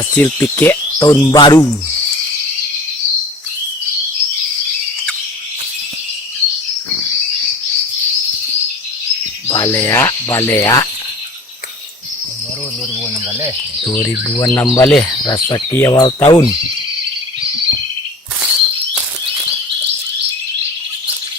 hasil pikir tahun baru. Balea baru 2016 2016 rezeki awal tahun.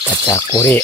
Kaca kuri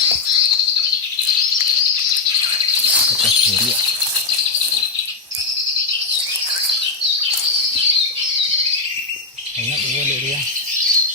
enak boleh dia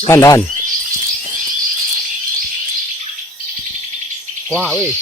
kanan. wah weh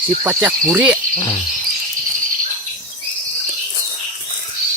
si pacak kuri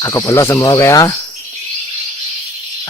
Aku perlu semua kaya.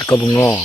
Aku bungo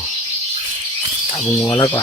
lah kok.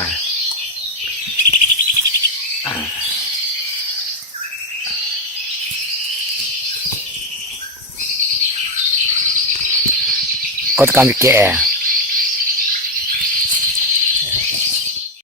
Kau tekan pikir